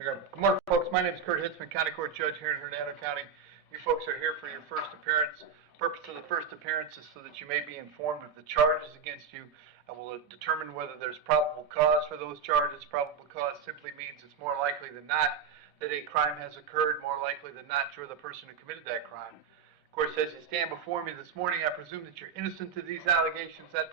Good morning, folks. My name is Kurt Hitzman, County Court Judge here in Hernando County. You folks are here for your first appearance. Purpose of the first appearance is so that you may be informed of the charges against you. I will determine whether there's probable cause for those charges. Probable cause simply means it's more likely than not that a crime has occurred, more likely than not you're the person who committed that crime. Of course, as you stand before me this morning, I presume that you're innocent of these allegations. That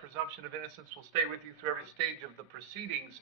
presumption of innocence will stay with you through every stage of the proceedings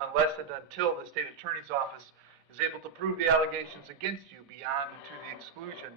unless and until the state attorney's office is able to prove the allegations against you beyond to the exclusion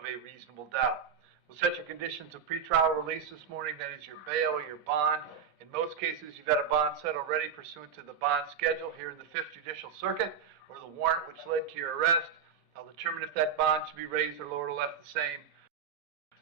of a reasonable doubt. We'll set your conditions of pretrial release this morning. That is your bail or your bond. In most cases, you've got a bond set already pursuant to the bond schedule here in the 5th Judicial Circuit, or the warrant which led to your arrest. I'll determine if that bond should be raised or lowered or left the same,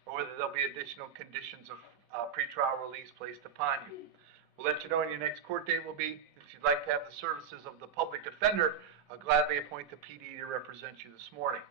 or whether there'll be additional conditions of pretrial release placed upon you. We'll let you know when your next court date will be. If you'd like to have the services of the public defender, I'll gladly appoint the PD to represent you this morning.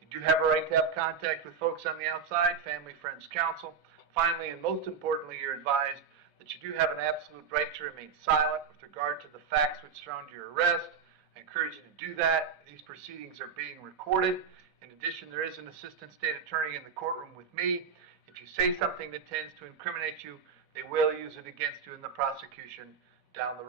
You do have a right to have contact with folks on the outside, family, friends, counsel. Finally, and most importantly, you're advised that you do have an absolute right to remain silent with regard to the facts which surround your arrest. I encourage you to do that. These proceedings are being recorded. In addition, there is an assistant state attorney in the courtroom with me. If you say something that tends to incriminate you, they will use it against you in the prosecution down the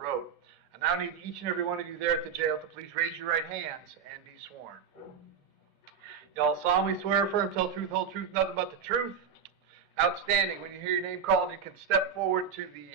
road. I now need each and every one of you there at the jail to please raise your right hands and be sworn. Y'all solemnly swear affirm, tell the truth, whole truth, nothing but the truth. Outstanding. When you hear your name called, you can step forward to the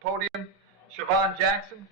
podium. Siobhan Jackson.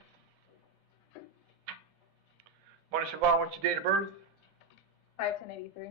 Morning, Siobhan. What's your date of birth? 5/10/83.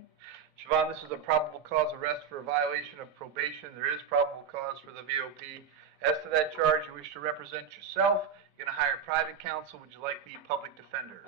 Siobhan, this is a probable cause arrest for a violation of probation. There is probable cause for the VOP. As to that charge, you wish to represent yourself. You're going to hire private counsel. Would you like the public defender?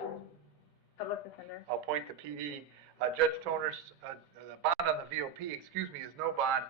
Public defender. I'll appoint the PD. Judge Toner's the bond on the VOP, is no bond.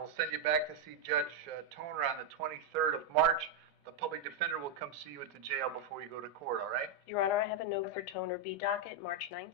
We'll send you back to see Judge Toner on the 23rd of March. The public defender will come see you at the jail before you go to court, all right? Your Honor, I have a note for Toner B docket, March 9th.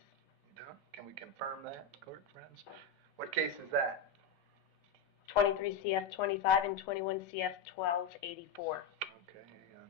Can we confirm that, court friends? What case is that? 23 CF 25 and 21 CF 1284. Okay, hang on.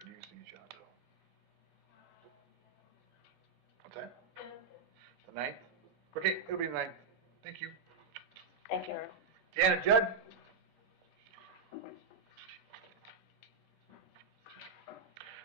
Good news to you, John Doe. What's that? The 9th? Okay, it'll be the 9th. Thank you. Thank you, Your Honor. Deanna Judd?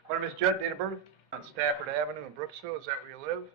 Morning, Miss Judd, date of birth? On Stafford Avenue in Brooksville, is that where you live?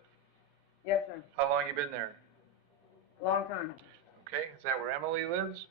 Yes, sir. How long you been there? Long time. Okay, is that where Emily lives?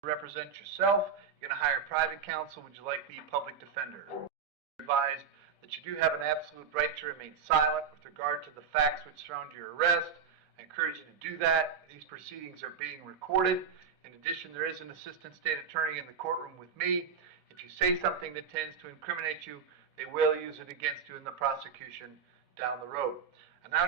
Represent yourself. You're going to hire private counsel. Would you like the public defender? You're advised that you do have an absolute right to remain silent with regard to the facts which surround your arrest. I encourage you to do that. These proceedings are being recorded. In addition, there is an assistant state attorney in the courtroom with me. If you say something that tends to incriminate you, they will use it against you in the prosecution down the road. I now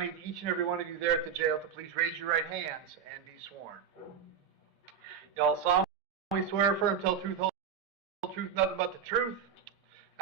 need each and every one of you there at the jail to please raise your right hands and be sworn. Y'all solemnly swear affirm, tell the truth, whole truth, nothing but the truth.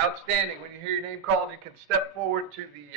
Outstanding. When you hear your name called, you can step forward to the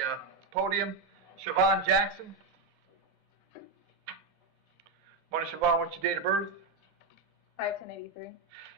podium. Siobhan Jackson. Morning, Siobhan. What's your date of birth? 5/10/83.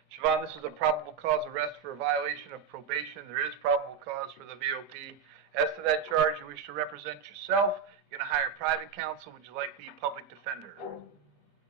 Siobhan, this is a probable cause arrest for a violation of probation. There is probable cause for the VOP. As to that charge, you wish to represent yourself. You're going to hire private counsel. Would you like the public defender?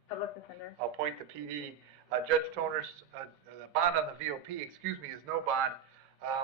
Public defender. I'll appoint the PD. Judge Toner's the bond on the VOP, is no bond.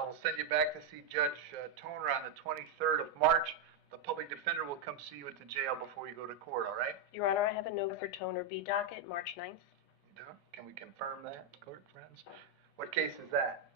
We'll send you back to see Judge Toner on the 23rd of March. The public defender will come see you at the jail before you go to court, all right? Your Honor, I have a note for Toner B docket, March 9th. Can we confirm that, court friends? What case is that?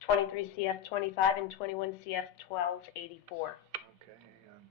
23 CF 25 and 21 CF 1284. Okay, hang on.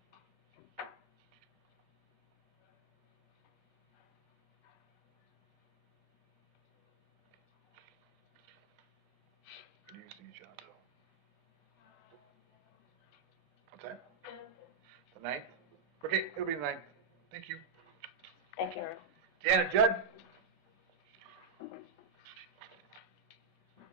Good news to you, John Doe. What's that? The 9th? Okay, it'll be the 9th. Thank you. Thank you, Your Honor. Deanna Judd?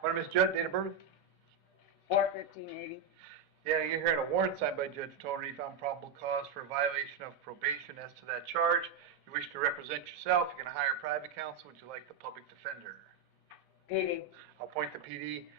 Morning, Miss Judd, date of birth? 4/15/80. Yeah, you're hearing a warrant signed by Judge Toner. You found probable cause for a violation of probation as to that charge. You wish to represent yourself. You're going to hire private counsel. Would you like the public defender? PD. I'll appoint the PD.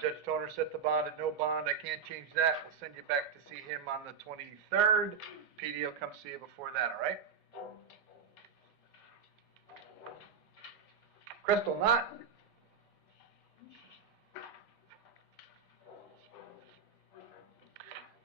Judge Toner set the bond at no bond. I can't change that. We'll send you back to see him on the 23rd. PD will come see you before that, all right? Crystal, not.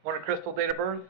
Morning, Crystal, date of birth?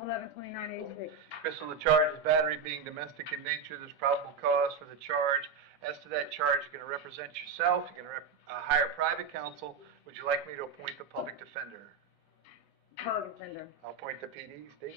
11/29/86. Crystal, the charge is battery being domestic in nature. There's probable cause for the charge. As to that charge, you're going to represent yourself. You're going to hire private counsel. Would you like me to appoint the public defender? Public defender. I'll appoint the PD. State.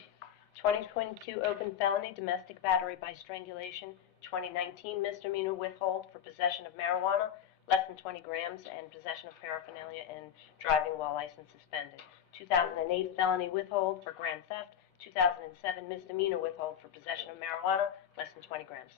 2022 open felony, domestic battery by strangulation. 2019 misdemeanor withhold for possession of marijuana, less than 20 grams, and possession of paraphernalia and driving while license suspended. 2008 felony withhold for grand theft. 2007 misdemeanor withhold for possession of marijuana, less than 20 grams.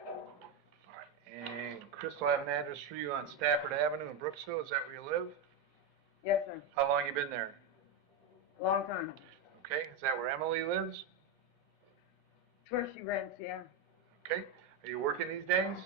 All right. And Crystal, I have an address for you on Stafford Avenue in Brooksville. Is that where you live? Yes, sir. How long you been there? Long time. Okay. Is that where Emily lives? It's where she rents, yeah. Okay. Are you working these days?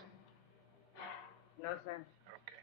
No, sir. Okay.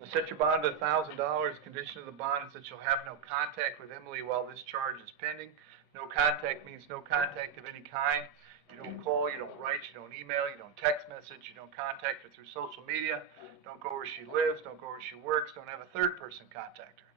I'll set your bond to $1,000. Condition of the bond is that you'll have no contact with Emily while this charge is pending. No contact means no contact of any kind. You don't call, you don't write, you don't email, you don't text message, you don't contact her through social media, don't go where she lives, don't go where she works, don't have a third person contact her.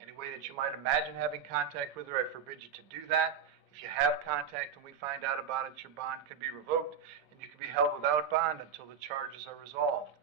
Any way that you might imagine having contact with her, I forbid you to do that. If you have contact and we find out about it, your bond could be revoked and you can be held without bond until the charges are resolved.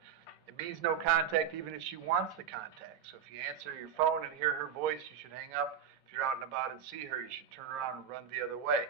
It means no contact even if she wants the contact. So if you answer your phone and hear her voice, you should hang up. If you're out and about and see her, you should turn around and run the other way.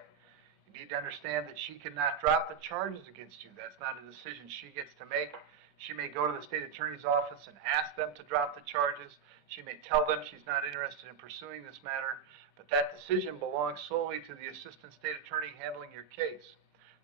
You need to understand that she cannot drop the charges against you. That's not a decision she gets to make. She may go to the state attorney's office and ask them to drop the charges. She may tell them she's not interested in pursuing this matter, but that decision belongs solely to the assistant state attorney handling your case.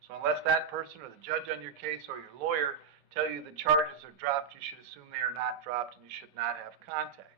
So unless that person or the judge on your case or your lawyer tell you the charges are dropped, you should assume they are not dropped and you should not have contact.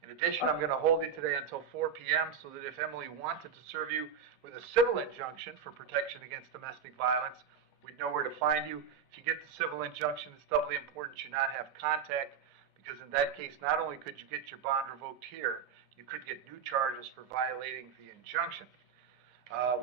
In addition, I'm going to hold you today until 4 p.m. so that if Emily wanted to serve you with a civil injunction for protection against domestic violence, we'd know where to find you. If you get the civil injunction, it's doubly important you not have contact, because in that case, not only could you get your bond revoked here, you could get new charges for violating the injunction.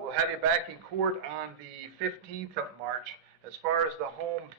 We'll have you back in court on the 15th of March. As far as the home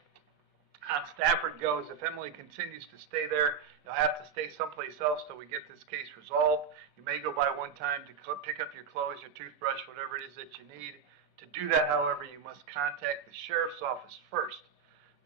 on Stafford goes, if Emily continues to stay there, you'll have to stay someplace else till we get this case resolved. You may go by one time to pick up your clothes, your toothbrush, whatever it is that you need. To do that, however, you must contact the sheriff's office first.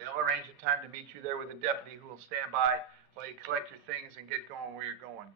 They'll arrange a time to meet you there with a deputy who will stand by while you collect your things and get going where you're going.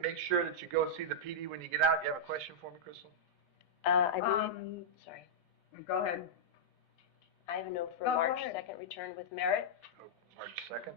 Make sure that you go see the PD when you get out. You have a question for me, Crystal? I believe, sorry. Go ahead. I have a note for Go March ahead. 2nd return with merit. Oh, March 2nd?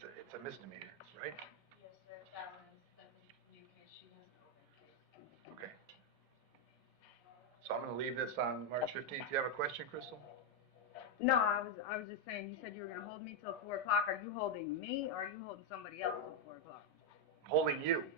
It's a misdemeanor, right? Yes, sir, that one's the new case, she has an open case. Okay. So I'm going to leave this on March 15th. Do you have a question, Crystal? No, I was just saying, you said you were going to hold me till 4 o'clock. Are you holding me or are you holding somebody else till 4 o'clock? Holding you.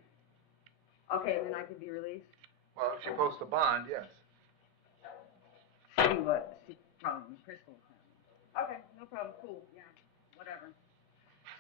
Okay, then I could be released. Well, if you post a bond, yes. See what? See problem, Crystal. Okay, no problem. Cool. Yeah, whatever.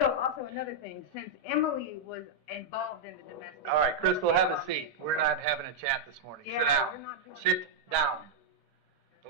So also another thing, since Emily was involved in the domestic. All right, Crystal, have a seat. We're not having a chat this morning. Yeah, Sit down. we're not doing. Sit down.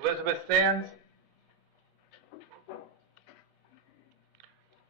Elizabeth Sands.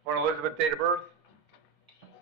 Morning, Elizabeth. Date of birth?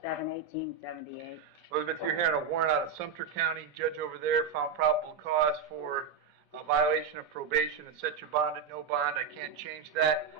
7/18/78. Elizabeth, you're hearing a warrant out of Sumter County. Judge over there found probable cause for a violation of probation and set your bond at no bond. I can't change that.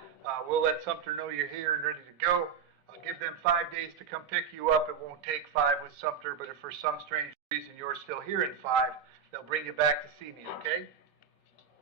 We'll let Sumter know you're here and ready to go. I'll give them 5 days to come pick you up. It won't take 5 with Sumter, but if for some strange reason you're still here in 5, they'll bring you back to see me, okay?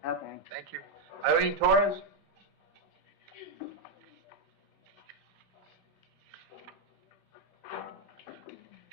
Okay. Thank you. Eileen Torres?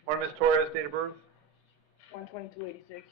Morning, Ms. Torres. Date of birth? 12286.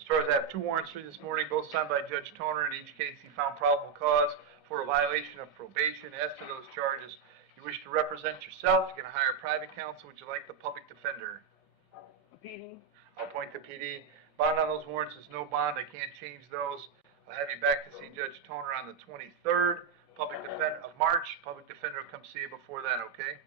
As far as I have two warrants for you this morning, both signed by Judge Toner. In each case, he found probable cause for a violation of probation. As to those charges, you wish to represent yourself, you're going to hire private counsel. Would you like the public defender? A PD. I'll appoint the PD. Bond on those warrants is no bond. I can't change those. I'll have you back to see Judge Toner on the 23rd of March. Public defender will come see you before that, okay?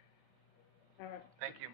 All right. Thank you.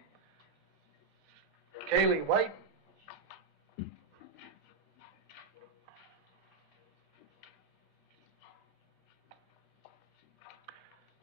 Kaylee White.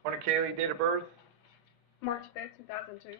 Morning, Kaylee. Date of birth? March 5th, 2002.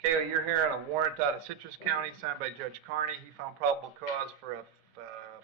Kaylee, you're here on a warrant out of Citrus County signed by Judge Carney. He found probable cause for a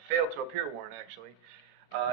failed to appear warrant, actually.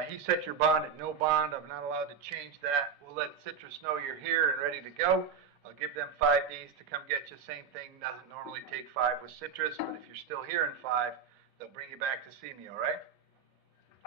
He set your bond at no bond. I'm not allowed to change that. We'll let Citrus know you're here and ready to go. I'll give them 5 days to come get you. Same thing, doesn't normally take 5 with Citrus, but if you're still here in 5, they'll bring you back to see me, all right?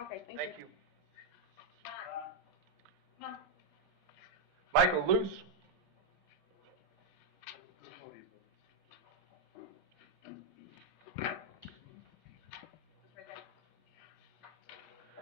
Okay, Thank you. Come on. Michael Luce.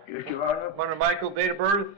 Yes, Your Honor. Morning, Michael. Date of birth?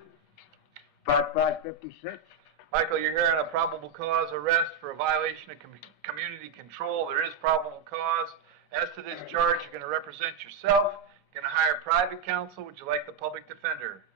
5556. Michael, you're here on a probable cause arrest for a violation of community control. There is probable cause. As to this charge, you're going to represent yourself. You're going to hire private counsel. Would you like the public defender?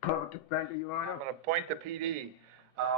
Public defender, Your Honor. I'm going to appoint the PD.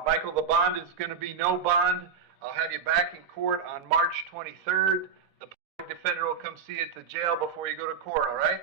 Michael, the bond is going to be no bond. I'll have you back in court on March 23rd. The public defender will come see you at the jail before you go to court, all right?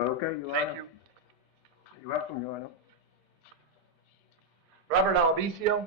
Okay, Your Honor. Thank you. You're welcome, Your Honor. Robert Albicio.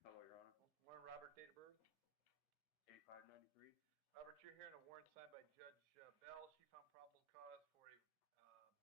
Hello, Your Honor. Morning, Robert. Date of birth? 8593. Robert, you're here in a warrant signed by Judge Bell. She found probable cause for a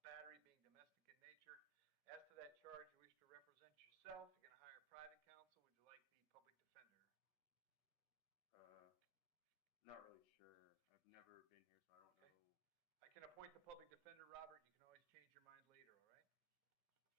battery being domestic in nature. As to that charge, you wish to represent yourself. You're going to hire private counsel. Would you like the public defender? Not really sure. I've never been here, so I don't know. I can appoint the public defender, Robert. You can always change your mind later, all right?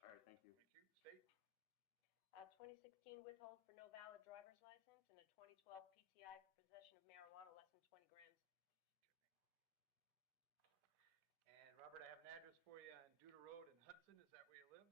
All right, thank you. Thank you. State. 2016 withhold for no valid driver's license and a 2012 PTI for possession of marijuana less than 20 grams. And Robert, I have an address for you on Duda Road in Hudson. Is that where you live?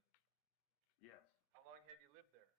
Yes. How long have you lived there?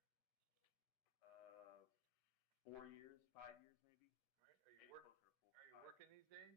4 years, 5 years maybe. All right. Maybe closer to 4. Are you working these days?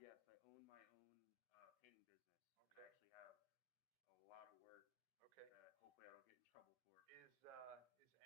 Yes, I own my own painting business. Okay. I actually have a lot of work Okay. that hopefully I don't get in trouble for. Is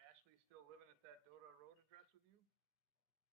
Ashley still living at that Duda Road address with you?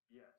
Yes.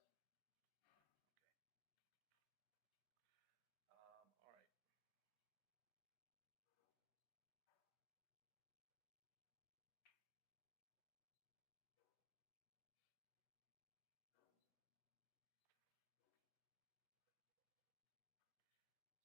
All right.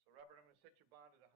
So, Robert, I'm going to set your bond at $100.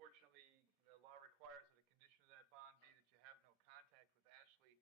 Unfortunately, the law requires that a condition of that bond be that you have no contact with Ashley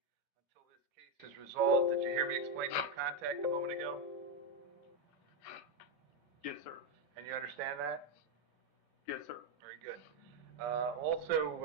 until this case is resolved. Did you hear me explain no contact a moment ago? Yes, sir. And you understand that? Yes, sir. Very good. Also,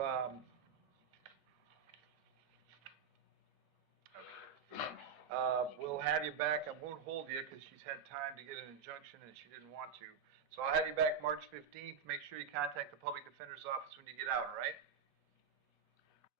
we'll have you back. I won't hold you because she's had time to get an injunction and she didn't want to. So I'll have you back March 15th. Make sure you contact the public defender's office when you get out, all right?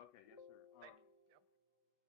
Okay, yes, sir. Thank you. Yep.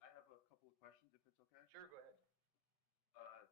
I have a couple of questions, if it's okay. Sure, go ahead.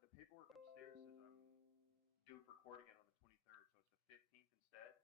The paperwork upstairs says I'm due for court again on the 23rd, so it's the 15th instead.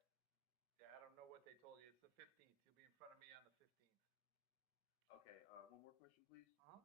Yeah, I don't know what they told you. It's the 15th. You'll be in front of me on the 15th. Okay, one more question, please. Uh-huh.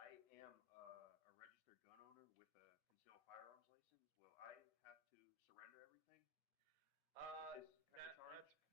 I am a registered gun owner with a concealed firearms license. Will I have to surrender everything?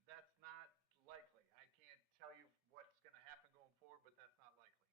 That's not likely. I can't tell you what's going to happen going forward, but that's not likely.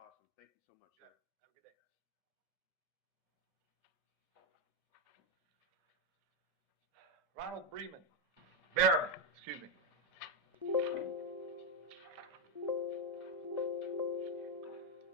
Awesome. Thank you so much, sir. Have a good day. Ronald Berman, excuse me.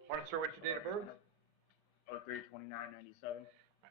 Morning, sir. What's your date of birth? 03/29/97.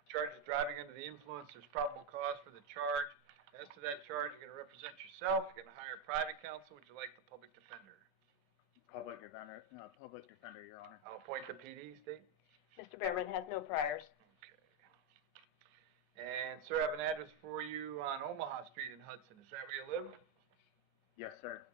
Charge of driving under the influence. There's probable cause for the charge. As to that charge, you're going to represent yourself, you're going to hire private counsel. Would you like the public defender? Public defender, Your Honor. I'll appoint the PD, State. Mr. Behrman has no priors. Okay. And, sir, I have an address for you on Omaha Street in Hudson. Is that where you live? Yes, sir.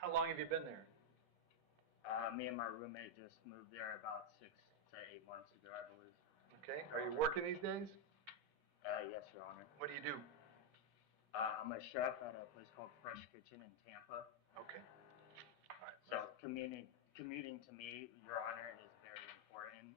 How long have you been there? Me and my roommate just moved there about 6 to 8 months ago, I believe. Okay. Are you working these days? Yes, Your Honor. What do you do? I'm a chef at a place called Fresh Kitchen in Tampa. Okay. All right. So commuting to me, Your Honor, is very important,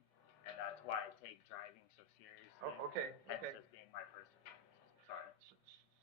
and that's why I take driving so seriously. Oh, okay. Hence Okay. this being my first appearance. Sorry.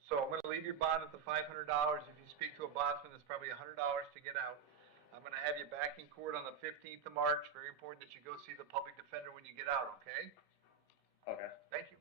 So I'm going to leave your bond at the $500. If you speak to a bondsman, it's probably $100 to get out. I'm going to have you back in court on the 15th of March. Very important that you go see the public defender when you get out, okay? Okay. Thank you.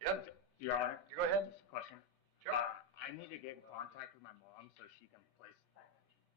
Yes. Your Honor. You go ahead. Just a question. Sure. I need to get in contact with my mom so she can place.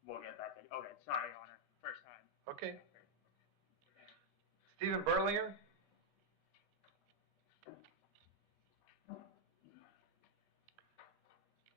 We'll get that. Okay. Sorry, Your Honor. First time. Okay. Stephen Berlinger.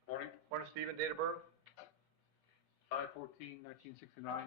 Morning. Morning, Stephen. Date of birth? 5/14/1969.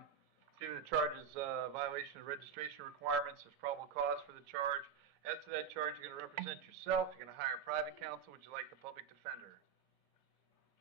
Stephen, the charge is violation of registration requirements. There's probable cause for the charge. As to that charge, you're going to represent yourself. You're going to hire private counsel. Would you like the public defender?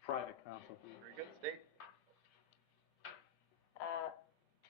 Private counsel, please. Very good. State.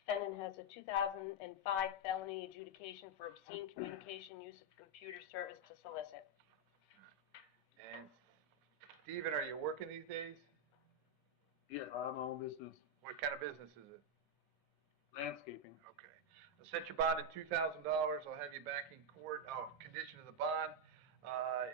Defendant has a 2005 felony adjudication for obscene communication, use of computer service to solicit. And Stephen, are you working these days? Yes, I have my own business. What kind of business is it? Landscaping. Okay. I'll set your bond at $2,000. I'll have you back in court. Oh, condition of the bond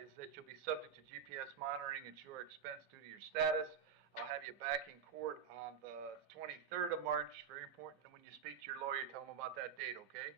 is that you'll be subject to GPS monitoring at your expense due to your status. I'll have you back in court on the 23rd of March. Very important that when you speak to your lawyer, tell him about that date, okay?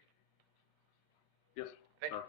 Yes, Thank sir.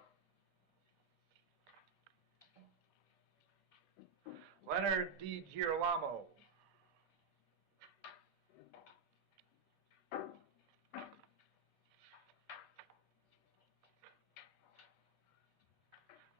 you. Leonard D. Girolamo.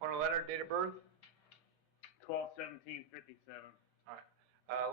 Morning, Leonard. Date of birth? 12/17/57. All right.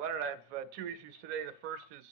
Leonard, I have two issues today. The first is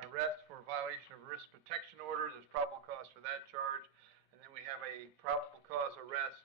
an arrest for violation of a risk protection order. There's probable cause for that charge. And then we have a probable cause arrest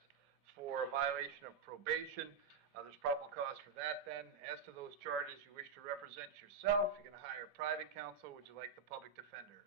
for a violation of probation. There's probable cause for that then. As to those charges, you wish to represent yourself. You're going to hire private counsel. Would you like the public defender?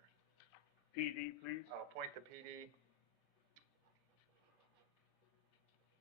PD, please. I'll appoint the PD.